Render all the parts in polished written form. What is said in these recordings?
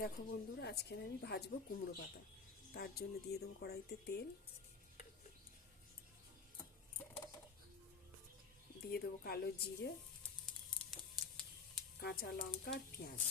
দেখো বন্ধুরা, আজকে আমি ভাজবো কুমড়ো পাতা। তার জন্য দিয়ে দেবো কড়াইতে তেল, দিয়ে দেবো কালো জিরে, কাঁচা লঙ্কা আর পেঁয়াজ।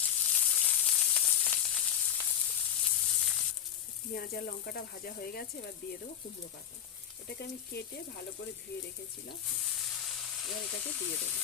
পেঁয়াজ আর লঙ্কাটা ভাজা হয়ে গেছে, এবার দিয়ে দেবো কুমড়ো পাতা। এটাকে আমি কেটে ভালো করে ধুয়ে রেখেছিলাম, এবার এটাকে দিয়ে দেবো।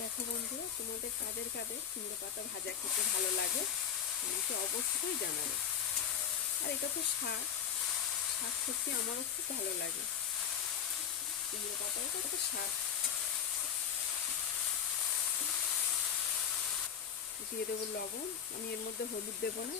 দেখো বন্ধুরা, তোমাদের কাদের কাদের কুমড়ো পাতা ভাজা খেতে ভালো লাগে আমাকে অবশ্যই জানাবে। আর এটা তো শাক সত্যি আমারও খুব ভালো লাগে। কুমড়ো পাতাও তো একটা শাক। দিয়ে দেবো লবণ। আমি এর মধ্যে হলুদ দেবো না,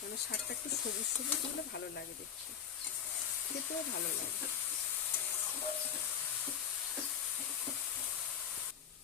মানে শাকটা একটু সবুজ সবুজ হলে ভালো লাগে দেখতে, খেতেও ভালো লাগে।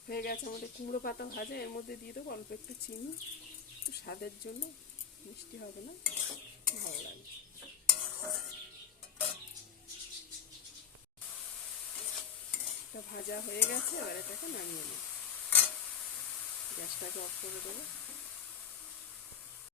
হয়ে গেছে আমাদের কুমড়ো পাতা ভাজা। এর মধ্যে দিয়ে দেবো অল্প একটু চিনি, একটু স্বাদের জন্য, মিষ্টি হবে না, ভালো লাগে। এটা ভাজা হয়ে গেছে, এবার এটাকে নামিয়ে নেব। গ্যাসটাকে অফ করে দেবো।